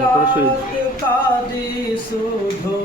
রাত কাঁদি শুধু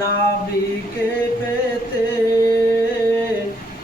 নাবিকে পেতে,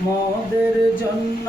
মোদের জন্য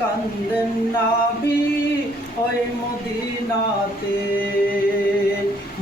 কান্দেন নাবি ওই মদিনাতে,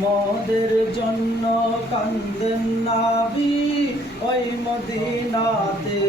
মোদের জন্য কান্দেন নাবি ওই মদিনাতে।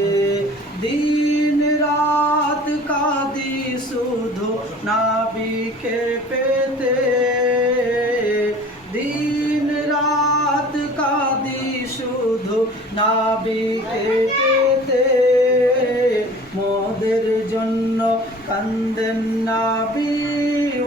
দিন রাত কাঁদি শুধু নাবিকে পেতে, দিন রাত কাঁদি শুধু নাবিকে পেতে, মোদের জন্য কান্দেন নাবি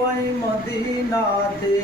ওই মদিনাতে,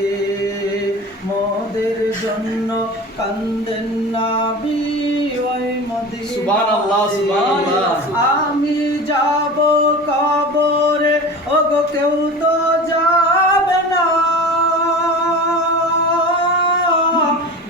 মোদের জন্য কান্দেন নাবি ওই মদিনাতে। সুবহানাল্লাহ, সুবহানাল্লাহ। আমি যাব কবরে, ওগো কেউ তো যাবে না,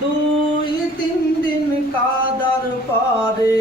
2-3 দিন কাদার পরে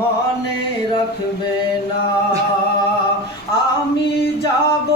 মনে রাখবে না। আমি যাব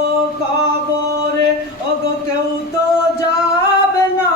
কবরে, ওগো কেউ তো যাবে না,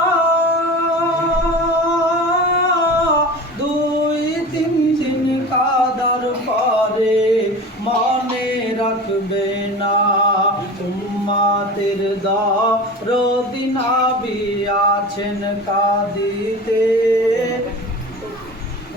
2-3 দিন কাদার পরে মনে রাখবে না। উম্মাতের দরদি নবী আছেন কাঁদিতে,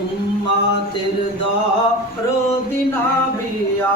উম্মাতের দরদি নবী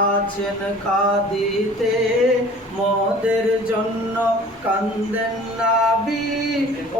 আছেন কাঁদিতে, মোদের জন্য কান্দেন নবী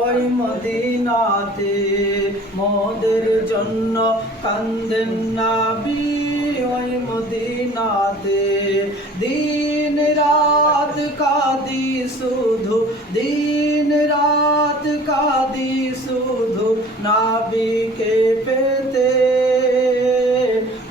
ওই মদিনাতে, মোদের জন্য কান্দেন নবী ওই মদিনাতে। দিন রাত কাঁদি শুধু, দিন রাত কাঁদি শুধু নাবিকে পেতে,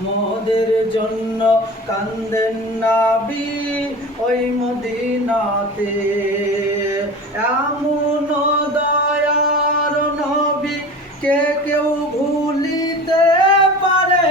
মোদের জন্য কান্দেন নাবি ওই মদিনাতে। এমন দয়ার নবী কে কেউ ভুলিতে পারে,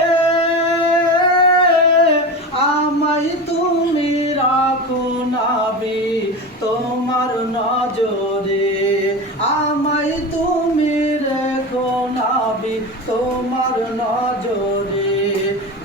আমায় তুমি রাখো নাবি তোমার নজরে, আমায় তুমি রেখো নাবি তোমার নজরে।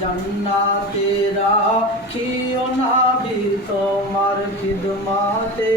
জান্নাতে রাখিও নাবি তোমার খিদমতে,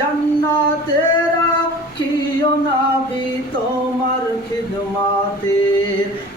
জান্নাতে রাখিও নাবি তোমার খিদমতে।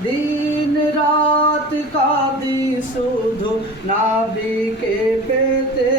দিন রাত কাঁদি শুধু নাবিকে পেতে,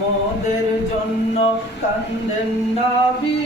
মোদের জন্য কান্দেন নাবি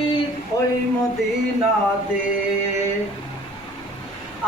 ওই মদিনাতে।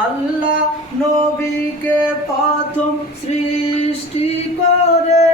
আল্লাহ নবীকে প্রথম সৃষ্টি করে,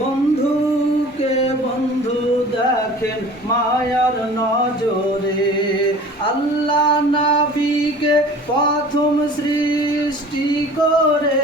বন্ধুকে বন্ধু দেখেন মায়ার নজরে। আল্লাহ নবীকে প্রথম সৃষ্টি করে,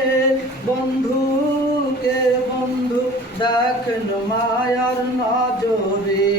বন্ধুকে বন্ধু দেখেন মায়ার নজরে।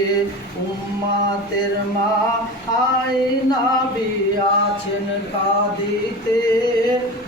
উম্মাতের মা আই নবী আছেন কাঁদিতে,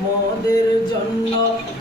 মোদের জন্য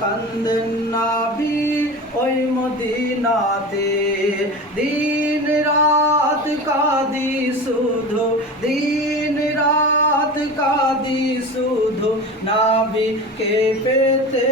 কান্দেন নবী ওই মদিনাতে। দিন রাত কাঁদি শুধু, দিন রাত কাঁদি শুধু নবীকে পেতে,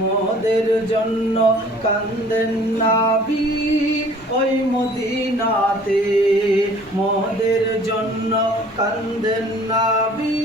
মোদের জন্য কান্দেন নবী ওই মদিনাতে, মোদের জন্য কান্দেন নবী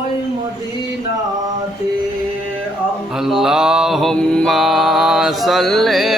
ওই মদিনাতে। আল্লাহুম্মা সাল্লি